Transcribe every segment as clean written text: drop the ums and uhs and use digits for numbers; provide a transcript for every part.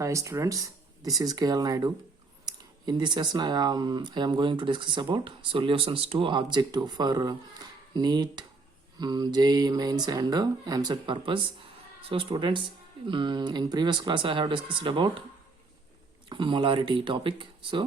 Hi students, this is KL Naidu. In this session, I am going to discuss about solutions to objective for NEET, JEE Mains and MSET purpose. So students, in previous class I have discussed about molarity topic. So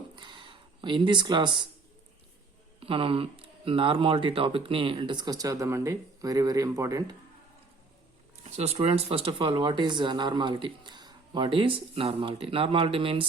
in this class, మనం normality టాపిక్ని discuss చేద్దామండి. Very important. So students, first of all, what is normality? What is normality? Normality means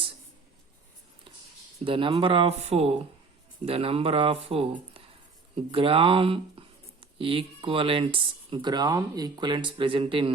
the number of gram equivalents present in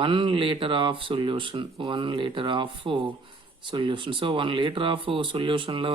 1 liter of solution. 1 liter of solution. So 1 liter of solution lo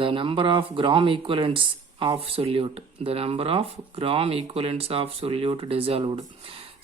the number of gram equivalents of solute. The number of gram equivalents of solute dissolved.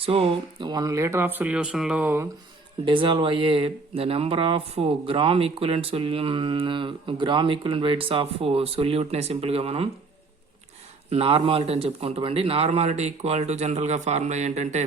So 1 liter of solution lo dissolve అయ్యే the number of gram equivalent weights of సొల్యూట్నే సింపుల్గా మనం normality అని చెప్పుకుంటామండి. Normality equal to జనరల్గా formula ఏంటంటే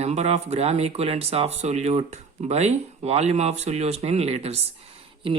number of gram equivalents of solute by volume of solution in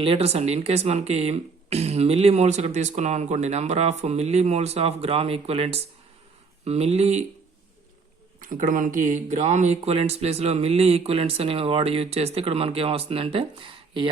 litres అండి. In case మనకి మిల్లీ మోల్స్ ఇక్కడ తీసుకున్నాం అనుకోండి, number of millimoles of gram equivalents, ఇక్కడ మనకి గ్రామ్ ఈక్వలెంట్స్ ప్లేస్లో మిల్లీ ఈక్వలెంట్స్ అని వాడు యూజ్ చేస్తే ఇక్కడ మనకి ఏమొస్తుందంటే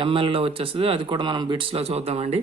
ఎంఎల్లో వచ్చేస్తుంది. అది కూడా మనం బిట్స్లో చూద్దామండి.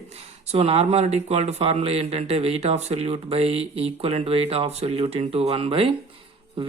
So normality equal to formula ఏంటంటే weight of solute by equivalent weight of solute into 1/v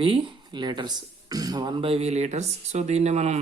litres. 1/v litres. So దీన్ని మనం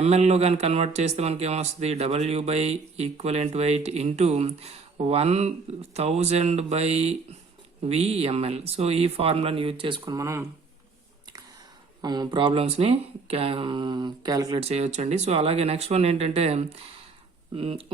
ఎంఎల్లో కానీ కన్వర్ట్ చేస్తే మనకి ఏమొస్తుంది, W by equivalent weight into 1000/v ml. So ఈ ఫార్ములాని యూజ్ చేసుకుని మనం ప్రాబ్లమ్స్ని క్యాలిక్యులేట్ చేయొచ్చండి. సో అలాగే నెక్స్ట్ వన్ ఏంటంటే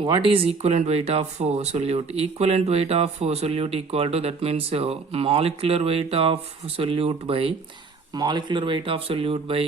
what is equivalent weight of solute? Equivalent weight of solute equal to, that means molecular weight of solute by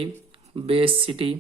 basicity.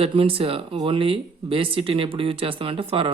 That means only బేసిటీని ఎప్పుడు యూజ్ చేస్తామంటే ఫర్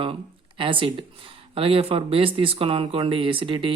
యాసిడ్. అలాగే ఫర్ బేస్ తీసుకున్నాం అనుకోండి acidity.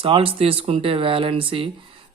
Salts తీసుకుంటే valency.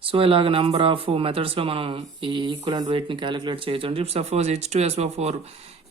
So ఇలాగ number of మెథడ్స్లో మనం ఈ ఈక్వలెంట్ వెయిట్ని క్యాలిక్యులేట్ చేయొచ్చు. If suppose H2SO4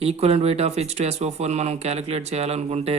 equivalent weight of H2SO4 మనం క్యాలిక్యులేట్ చేయాలనుకుంటే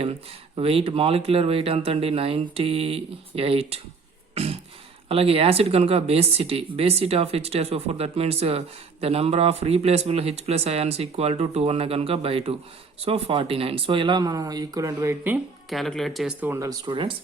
వెయిట్, మాలిక్యులర్ వెయిట్ ఎంత అండి, 98. అలాగే యాసిడ్ కనుక basicity of H2SO4, that means the number of replaceable H+ ions equal to 2 ఉన్నాయి కనుక by 2. సో 49. సో ఇలా మనం ఈక్వలెంట్ వెయిట్ని క్యాలిక్యులేట్ చేస్తూ ఉండాలి స్టూడెంట్స్.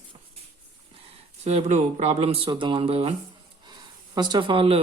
సో ఇప్పుడు ప్రాబ్లమ్స్ చూద్దాం 1 by 1. First of all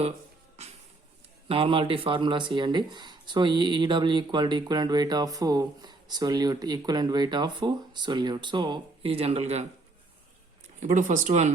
normality formulas ఇవ్వండి. So EW equivalent weight of solute. So ఇది జనరల్గా. ఇప్పుడు first one,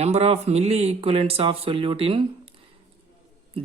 number of milliequivalents of solute in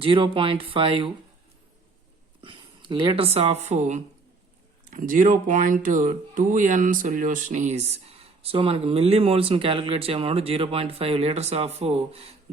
0.5 litres of 0.2n solution is. So మనకి మిల్లీ మోల్స్ని calculate చేయమన్నాడు. 0.5 లీటర్స్ ఆఫ్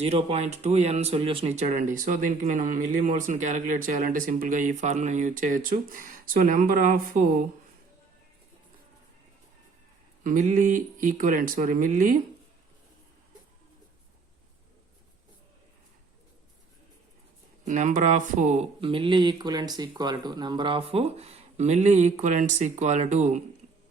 0.2n సొల్యూషన్ ఇచ్చాడండి. So దీనికి మనం మిల్లీ మోల్స్ని క్యాలిక్యులేట్ చేయాలంటే సింపుల్గా ఈ ఫార్ములాని యూజ్ చేయొచ్చు. So number of milliequivalents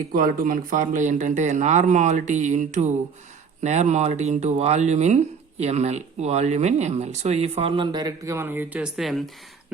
equal to మనకి ఫార్ములా ఏంటంటే normality into volume in ML. So ఈ ఫార్ములాని డైరెక్ట్గా మనం యూజ్ చేస్తే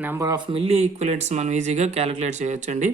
నెంబర్ ఆఫ్ మిల్లీ ఈక్వలెంట్స్ మనం ఈజీగా క్యాలిక్యులేట్ చేయొచ్చండి.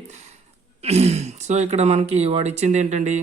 సో ఇక్కడ మనకి వాడు ఇచ్చింది ఏంటండి,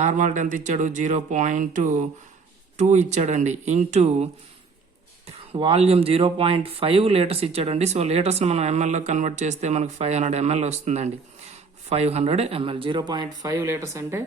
నార్మాలిటీ ఎంత ఇచ్చాడు, 0.2 ఇచ్చాడండి, ఇంటూ వాల్యూమ్ 0.5 లీటర్స్ ఇచ్చాడండి. సో లీటర్స్ని మనం ఎంఎల్లో కన్వర్ట్ చేస్తే మనకు 500 ml వస్తుందండి. 500 ml. 0.5 లీటర్స్ అంటే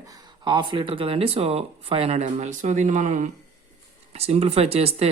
హాఫ్ లీటర్ కదండి. So 500 ml. సో దీన్ని మనం సింప్లిఫై చేస్తే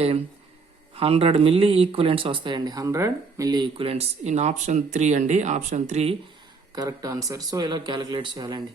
100 మిల్లీ ఈక్వలెంట్స్ వస్తాయండి. 100 మిల్లీ ఈక్వలెంట్స్ ఇన్ ఆప్షన్ 3 అండి. Option 3 correct answer. సో ఇలా క్యాలిక్యులేట్ చేయాలండి.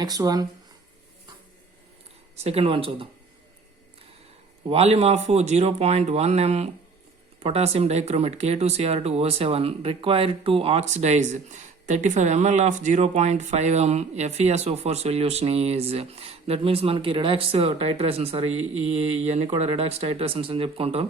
నెక్స్ట్ వన్, సెకండ్ వన్ చూద్దాం. Volume of 0.1 m potassium dichromate K2Cr2O7 required to oxidize 35 ml of 0.5 m FeSO4 solution is, that means మనకి redox titration sir ఇవన్నీ కూడా redox titrations అని చెప్పుకుంటాం.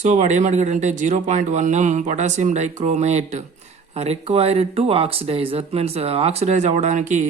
So వాడు ఏమడిగాడంటే 0.1 m potassium dichromate required to oxidise, that means oxidise అవ్వడానికి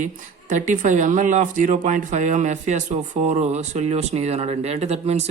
35 ml of 0.5 m FeSO4 solution ఇది అన్నాడండి. అంటే దట్ మీన్స్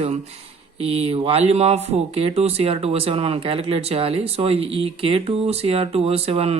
ఈ వాల్యూమ్ ఆఫ్ K2Cr2O7 మనం క్యాలిక్యులేట్ చేయాలి. సో ఈ K2Cr2O7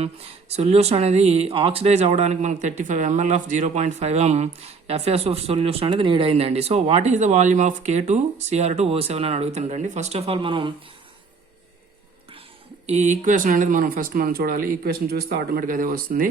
సొల్యూషన్ అనేది ఆక్సిడైజ్ అవ్వడానికి మనకు 35 ml of 0.5 m FeSO solution అనేది నీడ్ అయిందండి. So what is the volume of K2Cr2O7 అని అడుగుతున్నాడండి. ఫస్ట్ ఆఫ్ ఆల్ మనం ఈ ఈక్వేషన్ అనేది మనం చూడాలి. ఈక్వేషన్ చూస్తే ఆటోమేటిక్గా అదే వస్తుంది.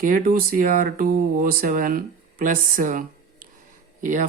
K2Cr2O7 ప్లస్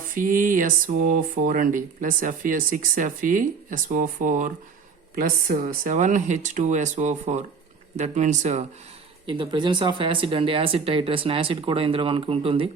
FeSO4 అండి, plus 6FeSO4 plus 7H2SO4, that means in the presence of acid అండి, యాసిడ్ టైట్రేషన్, యాసిడ్ కూడా ఇందులో మనకు ఉంటుంది.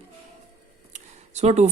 So to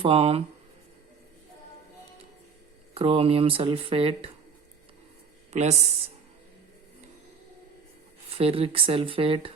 form chromium sulfate plus ferric sulfate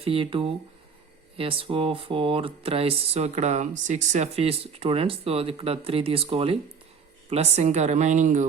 Fe2SO4 thrice. So ఇక్కడ 6Fe స్టూడెంట్స్, సో ఇక్కడ 3 తీసుకోవాలి. Plus ఇంకా remaining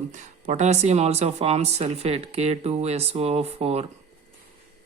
potassium also forms sulphate K2SO4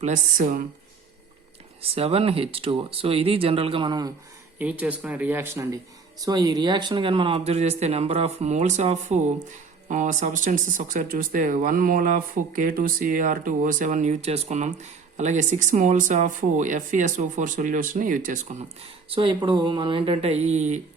plus 7H2O. So ఇది జనరల్గా మనం యూజ్ చేసుకునే రియాక్షన్ అండి. సో ఈ రియాక్షన్ కానీ మనం అబ్జర్వ్ చేస్తే number of moles of substances ఒకసారి చూస్తే 1 mole ఆఫ్ K2Cr2O7 యూజ్ చేసుకున్నాం, అలాగే 6 moles of FeSO4 solution use చేసుకున్నాం. సో ఇప్పుడు మనం ఏంటంటే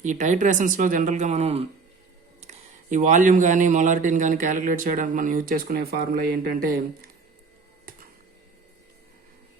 ఈ టైట్రేషన్స్లో జనరల్గా మనం ఈ వాల్యూమ్ కానీ మొలారిటీని కానీ క్యాలిక్యులేట్ చేయడానికి మనం యూజ్ చేసుకునే ఫార్ములా ఏంటంటే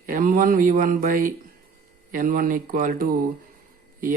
M1V1/N1 equal to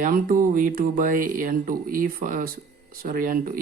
M2V2/N2 N2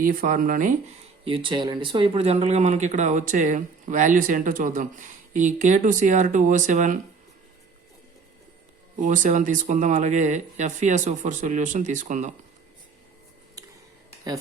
ఈ ఫార్ములాని యూజ్ చేయాలండి. సో ఇప్పుడు జనరల్గా మనకి ఇక్కడ వచ్చే వాల్యూస్ ఏంటో చూద్దాం. ఈ K2Cr2O7 తీసుకుందాం, అలాగే FeSO4 సొల్యూషన్ తీసుకుందాం,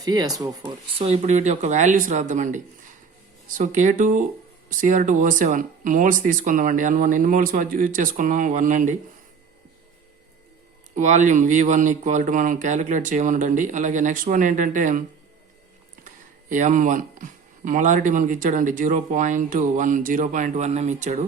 FeSO4. సో ఇప్పుడు వీటి యొక్క వాల్యూస్ రాద్దామండి. సో K2Cr2O7 మోల్స్ తీసుకుందామండి. N1 ఎన్ని మోల్స్ యూజ్ చేసుకున్నాం? 1 అండి. వాల్యూమ్ V1 ఈక్వల్ టు మనం క్యాలిక్యులేట్ చేయమన్నాడండి. అలాగే నెక్స్ట్ వన్ ఏంటంటే M1 మొలారిటీ మనకి ఇచ్చాడండి 0.1 m ఇచ్చాడు.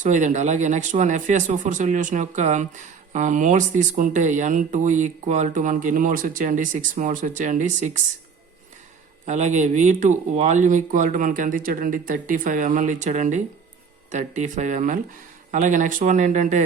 సో ఇదండి. అలాగే నెక్స్ట్ వన్ FeSO4 సొల్యూషన్ యొక్క మోల్స్ తీసుకుంటే N2 ఈక్వల్ టు మనకి ఎన్ని మోల్స్ వచ్చాయండి? 6 మోల్స్ వచ్చాయండి, 6. అలాగే V2 వాల్యూమ్ ఈక్వల్ టు మనకి ఎంత ఇచ్చాడండి? 35 ml ఇచ్చాడండి, 35 ml. అలాగే నెక్స్ట్ వన్ ఏంటంటే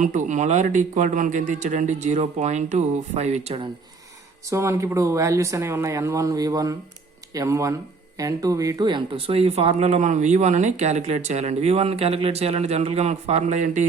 M2 మొలారిటీ ఈక్వల్ టు మనకి ఎంత ఇచ్చాడండి? 0.5 ఇచ్చాడండి. సో మనకి ఇప్పుడు వాల్యూస్ అనేవి ఉన్నాయి, N1 V1 M1, N2 V2 M2. So ఈ ఫార్ములాలో మనం V1 అని క్యాలిక్యులేట్ చేయాలండి. V1 క్యాలిక్యులేట్ చేయాలంటే జనరల్గా మనకు ఫార్ములా ఏంటి?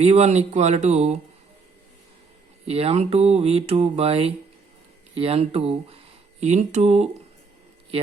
V1 equal to M2 V2/N2 into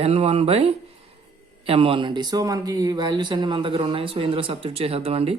N1/M1 అండి. సో మనకి వాల్యూస్ అన్ని మన దగ్గర ఉన్నాయి. సో ఇందులో సబ్స్టిట్యూట్ చేసేద్దామండి.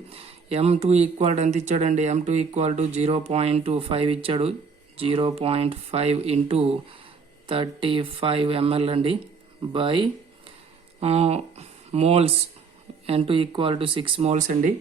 M2 ఈక్వల్ టు ఎంత ఇచ్చాడండి? M2 ఈక్వల్ టు 0.25 ఇచ్చాడు, 0.5 ఇంటూ 35 ml అండి, by moles N2 equal to 6 moles అండి,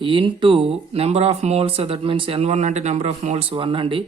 into number of moles, that means N1 అంటే నెంబర్ ఆఫ్ మోల్స్ 1 అండి,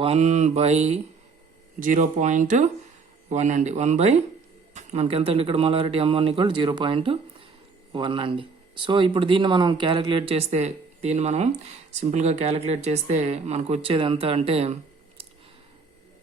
1/0.1 అండి, 1 మనకి ఎంత అండి ఇక్కడ మొలారిటీ M1 ఈక్వల్ 0.1 అండి. సో ఇప్పుడు దీన్ని మనం క్యాలిక్యులేట్ చేస్తే, దీన్ని మనం సింపుల్గా క్యాలిక్యులేట్ చేస్తే మనకు వచ్చేది ఎంత అంటే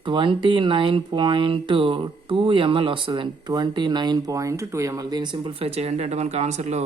29.2 ml వస్తుందండి, 29.2 ml. దీన్ని సింప్లిఫై చేయండి అంటే మనకు ఆన్సర్లో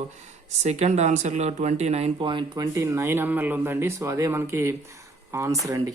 సెకండ్ ఆన్సర్లో 29.29 ml ఉందండి. సో అదే మనకి ఆన్సర్ అండి.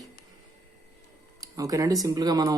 ఓకేనండి. సింపుల్గా మనం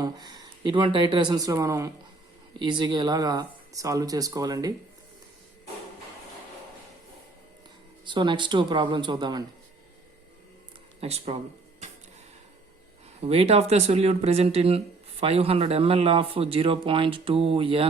ఇటువంటి టైట్రేషన్స్లో మనం ఈజీగా ఎలాగా సాల్వ్ చేసుకోవాలండి. సో నెక్స్ట్ ప్రాబ్లం చూద్దామండి. Next problem, weight of the solute present in 500 ml of 0.2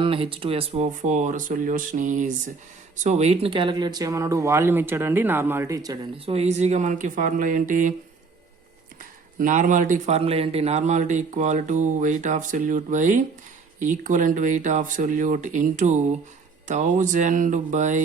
NH2SO4 solution is. So వెయిట్ని క్యాలిక్యులేట్ చేయమన్నాడు, వాల్యూమ్ ఇచ్చాడండి, నార్మాలిటీ ఇచ్చాడండి. సో ఈజీగా మనకి ఫార్ములా ఏంటి? నార్మాలిటీకి ఫార్ములా ఏంటి? Normality equal to weight of solute by equivalent weight of solute into 1000 by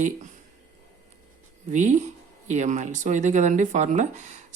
VML. So ఇదే కదండి ఫార్ములా.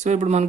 సో ఇప్పుడు మన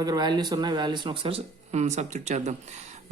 దగ్గర వాల్యూస్ ఉన్నాయి, వాల్యూస్ని ఒకసారి సబ్స్టిట్యూట్ చేద్దాం.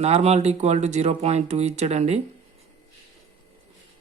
నార్మాలిటీ ఈక్వల్ టు 0.2 ఇచ్చాడండి.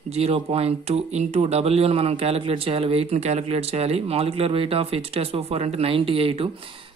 0.2 ఇంటూ డబ్ల్యూని మనం క్యాలిక్యులేట్ చేయాలి, వెయిట్ని క్యాలిక్యులేట్ చేయాలి. మాలిక్యులర్ వెయిట్ ఆఫ్ H2SO4 అంటే 98.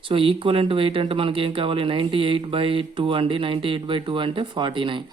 సో ఈక్వలెంట్ వెయిట్ అంటే మనకి ఏం కావాలి? 98/2 అండి. 98/2 అంటే 49.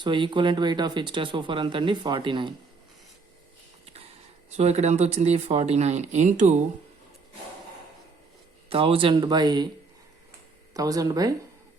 So equivalent weight of H2SO4 ఎంత అండి? 49. సో ఇక్కడ ఎంత వచ్చింది? 49 ఇంటూ 1000 బై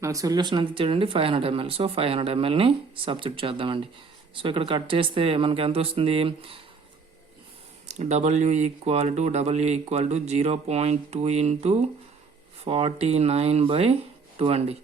నాకు సొల్యూషన్ ఎంత ఇచ్చాడండి? 500 ml. సో 500 mlని సబ్స్టిట్యూట్ చేద్దామండి. సో ఇక్కడ కట్ చేస్తే మనకి ఎంత వస్తుంది? W ఈక్వల్ టు 0.2 ఇంటూ 49/2 అండి.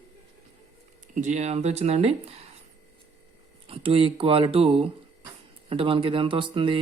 ఎంత వచ్చిందండి? 2 ఈక్వల్ టు అంటే మనకి ఇది ఎంత వస్తుంది?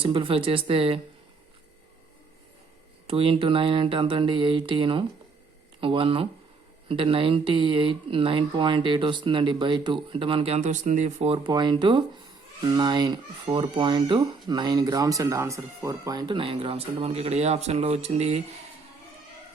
సింప్లిఫై చేస్తే 2 ఇంటూ 9 అంటే ఎంత అండి? 18, 1 అంటే 9.8 వస్తుందండి బై 2 అంటే మనకి ఎంత వస్తుంది? 4.9 గ్రామ్స్ అండి ఆన్సర్. 4.9 గ్రామ్స్ అంటే మనకి ఇక్కడ ఏ ఆప్షన్లో వచ్చింది?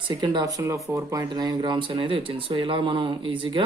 సెకండ్ ఆప్షన్లో 4.9 గ్రామ్స్ అనేది వచ్చింది. సో ఇలా మనం ఈజీగా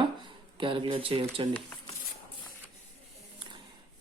క్యాలిక్యులేట్ చేయొచ్చండి.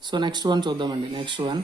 సో నెక్స్ట్ వన్ చూద్దామండి. Next one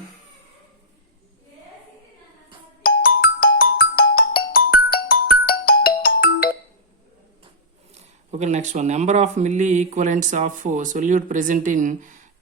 okay, next one, number of milli equivalents of solute present in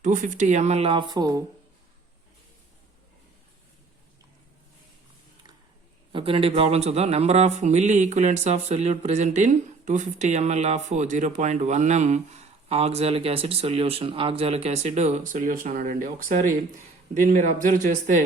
250 ml of okay, problem చూద్దాం. Number of milliequivalents of solute present in 250 ml of 0.1 m oxalic acid solution. Oxalic acid solution అన్నాడండి. ఒకసారి దీన్ని మీరు observe చేస్తే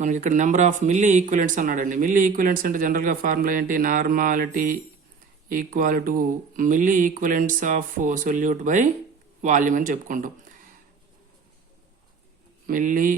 మనకి ఇక్కడ number of milli equivalents అన్నాడండి. Milli equivalents అంటే జనరల్గా ఫార్ములా ఏంటి? Normality equal to milli equivalents of solute by volume అని చెప్పుకుంటాం. Milli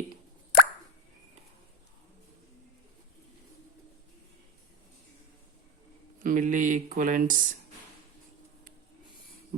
equivalents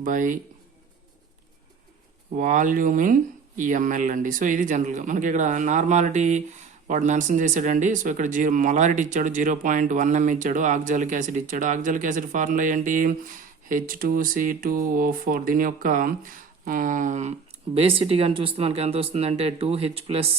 by volume in ML అండి. సో ఇది జనరల్గా మనకి ఇక్కడ నార్మాలిటీ వాడు మెన్షన్ చేశాడండి. సో ఇక్కడ మొలారిటీ ఇచ్చాడు, 0.1 m ఇచ్చాడు, ఆక్సాలిక్ యాసిడ్ ఇచ్చాడు. ఆక్సాలిక్ యాసిడ్ ఫార్ములా ఏంటి? H2C2O4. దీని యొక్క బేసిటీ కానీ చూస్తే మనకి ఎంత వస్తుందంటే 2H ప్లస్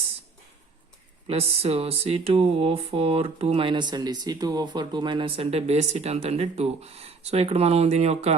C2O4 2- అండి. C2O4 2- అంటే బేసిటీ ఎంత అండి? 2. సో ఇక్కడ మనం దీని యొక్క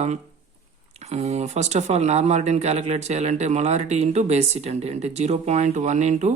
ఫస్ట్ ఆఫ్ ఆల్ నార్మాలిటీని క్యాలిక్యులేట్ చేయాలంటే మొలారిటీ ఇంటూ బేసిటీ అంటే 0.1 ఇంటూ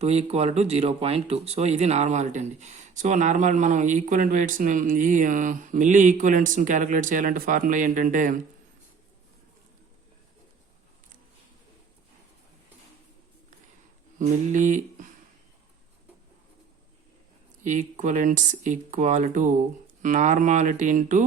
2 ఈక్వల్ టు 0.2. సో ఇది నార్మాలిటీ అండి. సో నార్మల్ మనం ఈక్వలెంట్ వెయిట్స్ని ఈ మిల్లీ ఈక్వలెంట్స్ని క్యాలిక్యులేట్ చేయాలంటే ఫార్ములా ఏంటంటే milli equivalents equal to normality into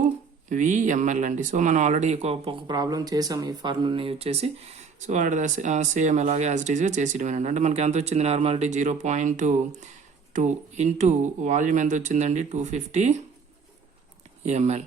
VML అండి. సో మనం ఆల్రెడీ ఒక ప్రాబ్లం చేసాం ఈ ఫార్ములాని యూజ్ చేసి. సో అట్ సేమ్ అలాగే యాజ్ ఇట్ ఈజ్గా చేసేయడం అంటే మనకి ఎంత వచ్చింది? నార్మాలిటీ 0.2 ఇంటూ వాల్యూమ్ ఎంత వచ్చిందండి? 250 ml.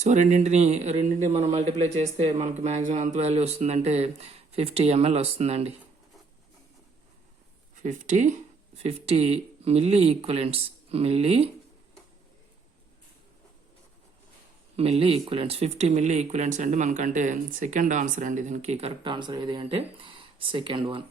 సో రెండింటిని మనం మల్టిప్లై చేస్తే మనకి మ్యాక్సిమం ఎంత వాల్యూ వస్తుందంటే 50 ml వస్తుందండి. 50 milli equivalents milli equivalents 50 milli equivalents అండి మనకంటే సెకండ్ ఆన్సర్ అండి. దీనికి కరెక్ట్ ఆన్సర్ ఏది అంటే సెకండ్ వన్.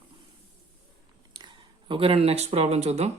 ఓకే రండి, నెక్స్ట్ ప్రాబ్లం చూద్దాం.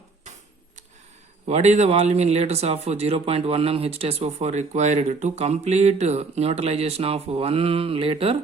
What is the volume in litres of 0.1 m H2SO4 required to complete neutralisation of 1 liter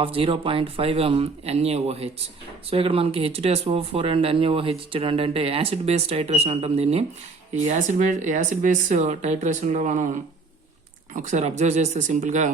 of 0.5 m NaOH. So ఇక్కడ మనకి H2SO4 అండ్ NaOH ఇచ్చాడు అంటే యాసిడ్ బేస్ టైట్రేషన్ అంటాం దీన్ని. ఈ యాసిడ్ బేస్ టైట్రేషన్లో మనం ఒకసారి అబ్జర్వ్ చేస్తే సింపుల్గా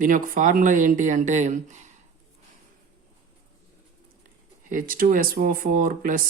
దీని యొక్క ఫార్ములా ఏంటి అంటే H2SO4 plus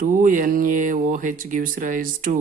2NaOH gives rise to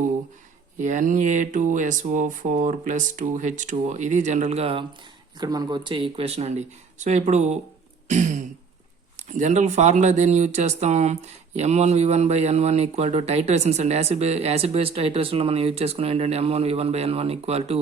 Na2SO4 plus 2H2O. ఇది జనరల్గా ఇక్కడ మనకు వచ్చే ఈక్వేషన్ అండి. సో ఇప్పుడు జనరల్ ఫార్ములా దేన్ని యూజ్ చేస్తాం? M1V1/N1 ఈక్వల్ టు టైట్రేషన్స్ అండి. యాసిడ్ బేస్ టైట్రేషన్లో మనం యూజ్ చేసుకున్నాం ఏంటంటే M1V1/N1 ఈక్వల్ టు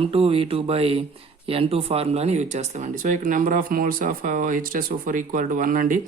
M2V2/N2 ఫార్ములాని యూజ్ చేస్తామండి. సో ఇక్కడ number of moles of H2SO4 equal to 1 అండి,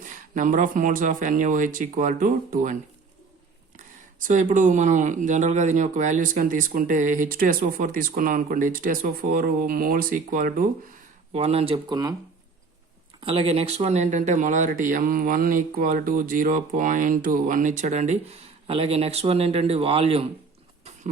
number of moles of NaOH equal to 2 అండి. సో ఇప్పుడు మనం జనరల్గా దీని యొక్క వాల్యూస్ కానీ తీసుకుంటే H2SO4 తీసుకున్నాం అనుకోండి, H2SO4 మోల్స్ ఈక్వల్ టు 1 అని చెప్పుకున్నాం. అలాగే నెక్స్ట్ వన్ ఏంటంటే మొలారిటీ M1 ఈక్వల్ టు 0.1 ఇచ్చాడండి. అలాగే నెక్స్ట్ వన్ ఏంటంటే వాల్యూమ్,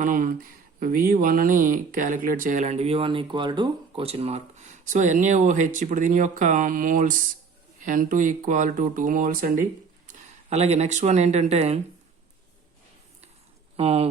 మనం V1ని క్యాలిక్యులేట్ చేయాలండి. V1 equal to question mark. So NaOH ఇప్పుడు దీని యొక్క moles N2 equal to 2 moles అండి. అలాగే నెక్స్ట్ వన్ ఏంటంటే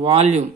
volume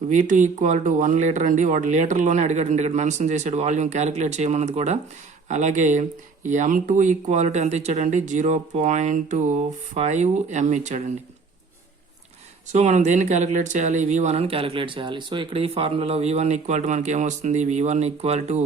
V2 equal to 1 litre అండి. వాడు లీటర్లోనే అడిగాడండి, ఇక్కడ మెన్షన్ చేశాడు వాల్యూమ్ క్యాలిక్యులేట్ చేయమన్నది కూడా. అలాగే M2 ఈక్వల్ టు ఎంత ఇచ్చాడండి, 0.5 M ఇచ్చాడండి. సో మనం దేన్ని క్యాలిక్యులేట్ చేయాలి, V1 అని క్యాలిక్యులేట్ చేయాలి. సో ఇక్కడ ఈ ఫార్ములాలో V1 ఈక్వల్ టు మనకి ఏమొస్తుంది, V1 equal to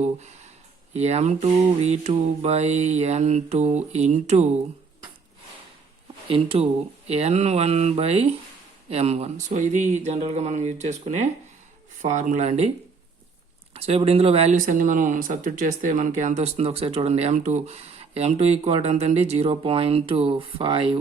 M2V2/N2 into N1/M1. So ఇది జనరల్గా మనం యూజ్ చేసుకునే ఫార్ములా అండి. సో ఇప్పుడు ఇందులో వాల్యూస్ అన్ని మనం సబ్స్టిట్యూట్ చేస్తే మనకి ఎంత వస్తుందో ఒకసారి చూడండి. M2 ఈక్వల్ టు ఎంత అండి, 0.5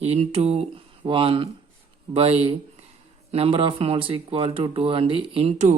into 1 by number of moles equal to 2 అండి, ఇంటూ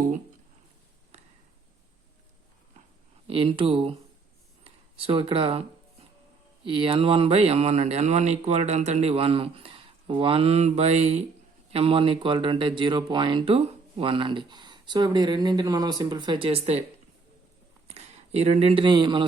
సో ఇక్కడ ఈ N1/M1 అండి. N1 ఈక్వల్ టు ఎంత అండి, 1/M1 ఈక్వల్ టు అంటే 0.1 అండి. సో ఇప్పుడు ఈ రెండింటిని మనం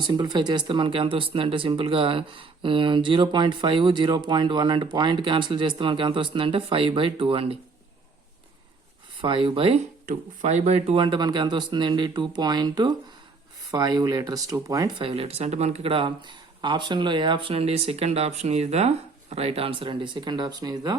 సింప్లిఫై చేస్తే మనకి ఎంత వస్తుందంటే సింపుల్గా 0.5 0.1 అంటే పాయింట్ క్యాన్సిల్ చేస్తే మనకి ఎంత వస్తుందంటే 5/2 అండి. 5/2 అంటే మనకి ఎంత వస్తుందండి, 2.5 లీటర్స్. 2.5 లీటర్స్ అంటే మనకి ఇక్కడ ఆప్షన్లో ఏ ఆప్షన్ అండి, second option is the right answer అండి. Second option is the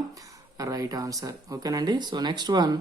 right answer. ఓకేనండి. సో నెక్స్ట్ వన్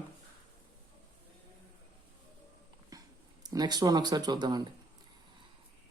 ఒకసారి చూద్దామండి.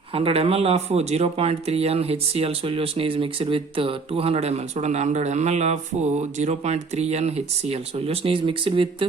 100 ml of 0.3N HCl solution is mixed with 200 ml. చూడండి, 100 ml of 0.3N HCl solution is mixed with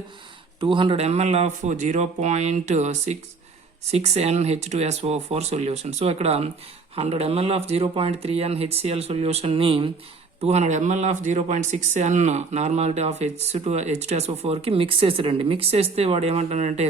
200 ml of 0.6N H2SO4 solution. So ఇక్కడ 100 ml of 0.3N HCl solutionని 200 ml of 0.6N normality of H2SO4కి mix చేస్తాడండి. Mix చేస్తే వాడు ఏమంటాడంటే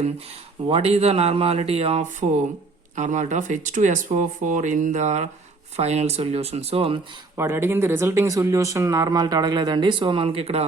what is the normality of H2SO4 in the final solution. So వాడు అడిగింది resulting solution normality అడగలేదండి. సో మనకి ఇక్కడ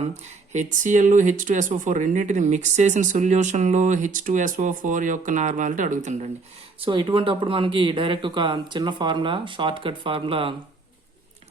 HCl H2SO4 రెండింటిని మిక్స్ చేసిన సొల్యూషన్లో H2SO4 యొక్క నార్మాలిటీ అడుగుతుండండి. సో ఇటువంటి అప్పుడు మనకి డైరెక్ట్ ఒక చిన్న ఫార్ములా, షార్ట్ కట్ ఫార్ములా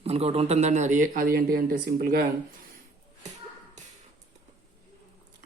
మనకు ఒకటి ఉంటుందండి. అది ఏంటి అంటే సింపుల్గా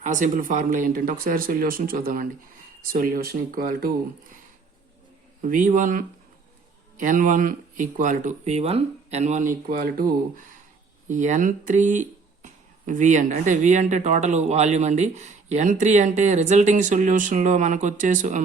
ఆ సింపుల్ ఫార్ములా ఏంటంటే ఒకసారి సొల్యూషన్ చూద్దామండి. Solution equal to V1N1 equal to N3V అండి. అంటే V అంటే టోటల్ వాల్యూమ్ అండి. N3 అంటే రిజల్టింగ్ సొల్యూషన్లో మనకు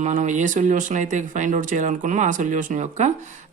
మనం ఏ సొల్యూషన్ అయితే ఫైండ్ అవుట్ చేయాలనుకున్నామో ఆ సొల్యూషన్ యొక్క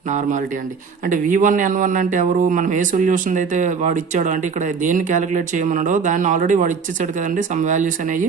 నార్మాలిటీ అండి. అంటే V1N1 అంటే ఎవరు, మనం ఏ సొల్యూషన్ అయితే వాడు ఇచ్చాడో, అంటే ఇక్కడ దేన్ని క్యాలిక్యులేట్ చేయమన్నాడో దాన్ని ఆల్రెడీ వాడు ఇచ్చేసాడు కదండి. సమ్ వాల్యూస్ అనేవి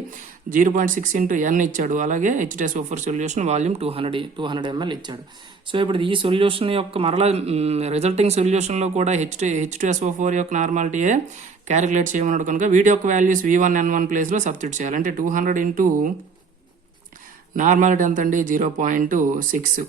0.6 ఇంటూ N ఇచ్చాడు. అలాగే H2SO4 సొల్యూషన్ వాల్యూమ్ 200 ml ఇచ్చాడు. సో ఇప్పుడు ఈ సొల్యూషన్ యొక్క మరలా రిజల్టింగ్ సొల్యూషన్లో కూడా H2SO4 యొక్క నార్మాలిటీయే క్యాలిక్యులేట్ చేయమన్నాడు కనుక వీటి యొక్క వాల్యూస్ V1N1 ప్లేస్లో సబ్స్టిట్యూట్ చేయాలి. అంటే 200 ఇంటూ నార్మాలిటీ ఎంత అండి, 0.6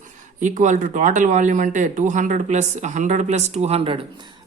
ఈక్వల్ టు టోటల్ వాల్యూమ్ అంటే 200 ప్లస్ 100 ప్లస్ 200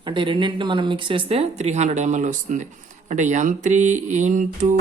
అంటే రెండింటిని మనం మిక్స్ చేస్తే 300 ml వస్తుంది. అంటే N3 ఇంటూ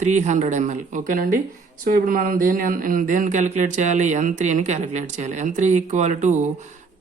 300 ml. ఓకేనండి. సో ఇప్పుడు మనం దేన్ని క్యాలిక్యులేట్ చేయాలి, N3 అని క్యాలిక్యులేట్ చేయాలి. N3 ఈక్వల్ టు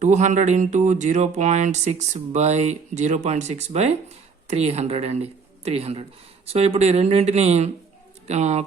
200 ఇంటూ 0.6/300 అండి, 300. సో ఇప్పుడు ఈ రెండింటిని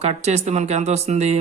కట్ చేస్తే మనకి ఎంత వస్తుంది,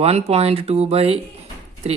1.2/3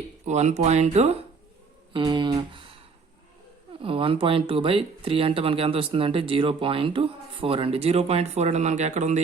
1.2/3 అంటే మనకి ఎంత వస్తుంది అంటే 0.4 అండి. 0.4 అంటే మనకి ఎక్కడ ఉంది,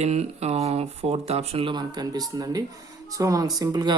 4th ఆప్షన్లో మనకు కనిపిస్తుందండి. సో మనకు సింపుల్గా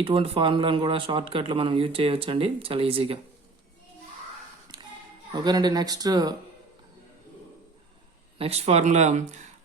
ఇటువంటి ఫార్ములాను కూడా షార్ట్ కట్లో మనం యూజ్ చేయొచ్చు అండి, చాలా ఈజీగా. ఓకేనండి. Next formula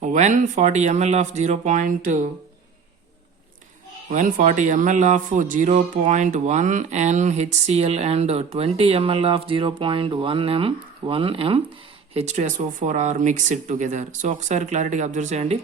when 40 ml of 0.1 NHCl and 20 ml of 0.1 m H2SO4 are mixed together. So ఒకసారి క్లారిటీగా అబ్జర్వ్ చేయండి.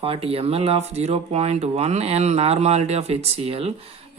40 ml of 0.1 N normality of HCl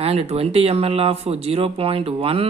and 20 ml of 0.1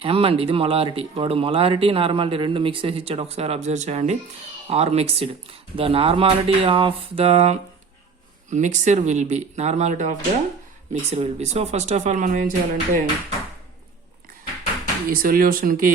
m అండి, ఇది మొలారిటీ. వాడు మొలారిటీ నార్మాలిటీ రెండు మిక్స్ చేసి ఇచ్చాడు, ఒకసారి అబ్జర్వ్ చేయండి. Are mixed. The normality of the mixture will be so first of all మనం ఏం చేయాలంటే ఈ సొల్యూషన్కి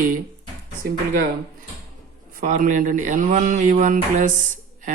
సింపుల్గా ఫార్ములా ఏంటంటే N1V1 plus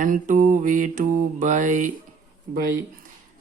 N2V2 by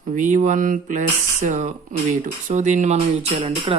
V1 plus V2. So దీన్ని మనం యూజ్ చేయాలండి. ఇక్కడ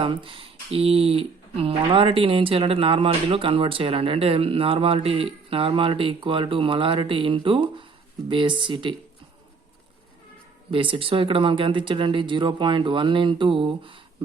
ఈ మొలారిటీని ఏం చేయాలంటే నార్మాలిటీలో కన్వర్ట్ చేయాలండి. అంటే normality equal to molarity into basicity. So ఇక్కడ మనకి ఎంత ఇచ్చాడండి, 0.1 ఇంటూ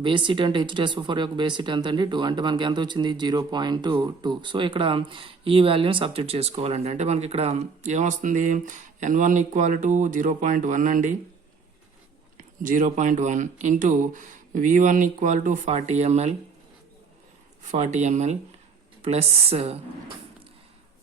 బేసిటీ అంటే H2SO4 యొక్క బేసిటీ ఎంత అండి, 2. అంటే మనకి ఎంత వచ్చింది, 0.2. సో ఇక్కడ ఈ వాల్యూని సబ్స్టిట్యూట్ చేసుకోవాలండి. అంటే మనకి ఇక్కడ ఏమొస్తుంది, N1 ఈక్వల్ టు 0.1 అండి, 0.1 into V1 equal to 40 ml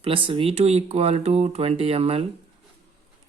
plus V2 equal to 20 ml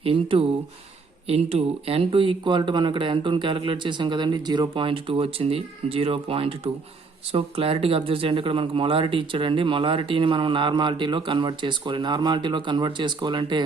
into N2 equal to మనం ఇక్కడ N2ని క్యాలిక్యులేట్ చేసాం కదండి, 0.2 వచ్చింది, 0.2. సో క్లారిటీగా అబ్జర్వ్ చేయండి. ఇక్కడ మనకు మొలారిటీ ఇచ్చాడండి. మొలారిటీని మనం నార్మాలిటీలో కన్వర్ట్ చేసుకోవాలి. నార్మాలిటీలో కన్వర్ట్ చేసుకోవాలంటే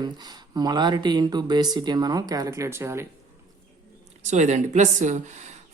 మొలారిటీ ఇంటూ బేసిటీని మనం క్యాలిక్యులేట్ చేయాలి. సో ఇదండి, ప్లస్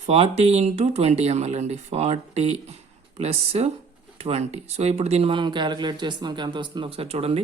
40 ఇంటూ 20 ml అండి, 40 ప్లస్ 20. సో ఇప్పుడు దీన్ని మనం క్యాలిక్యులేట్ చేస్తే మనకి ఎంత వస్తుందో ఒకసారి చూడండి.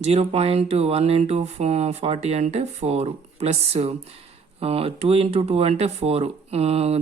0.1 ఇంటూ 40 అంటే 4 ప్లస్ 2 ఇంటూ 2 అంటే 4,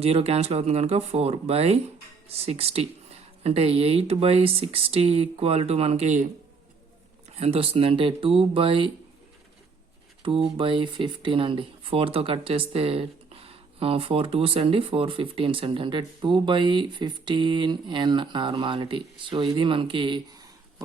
0 క్యాన్సిల్ అవుతుంది కనుక 4/60 అంటే 8/60 ఈక్వల్ టు మనకి ఎంత వస్తుందంటే 2/15 అండి. 4తో కట్ చేస్తే 4 2s అండి, 4 15s అండి, అంటే 2/15 N నార్మాలిటీ. సో ఇది మనకి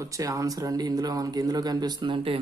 వచ్చే ఆన్సర్ అండి. ఇందులో కనిపిస్తుంది అంటే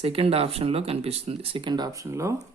సెకండ్ ఆప్షన్లో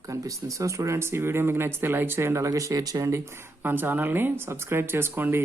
కనిపిస్తుంది. సో స్టూడెంట్స్, ఈ వీడియో మీకు నచ్చితే లైక్ చేయండి, అలాగే షేర్ చేయండి, మన ఛానల్ని సబ్స్క్రైబ్ చేసుకోండి.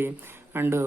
అండ్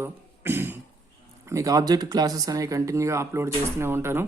మీకు ఆబ్జెక్ట్ క్లాసెస్ అనేవి కంటిన్యూగా అప్లోడ్ చేస్తూనే ఉంటాను.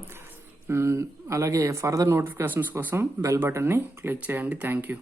అలాగే ఫర్దర్ నోటిఫికేషన్స్ కోసం బెల్ బటన్ని క్లిక్ చేయండి. Thank you.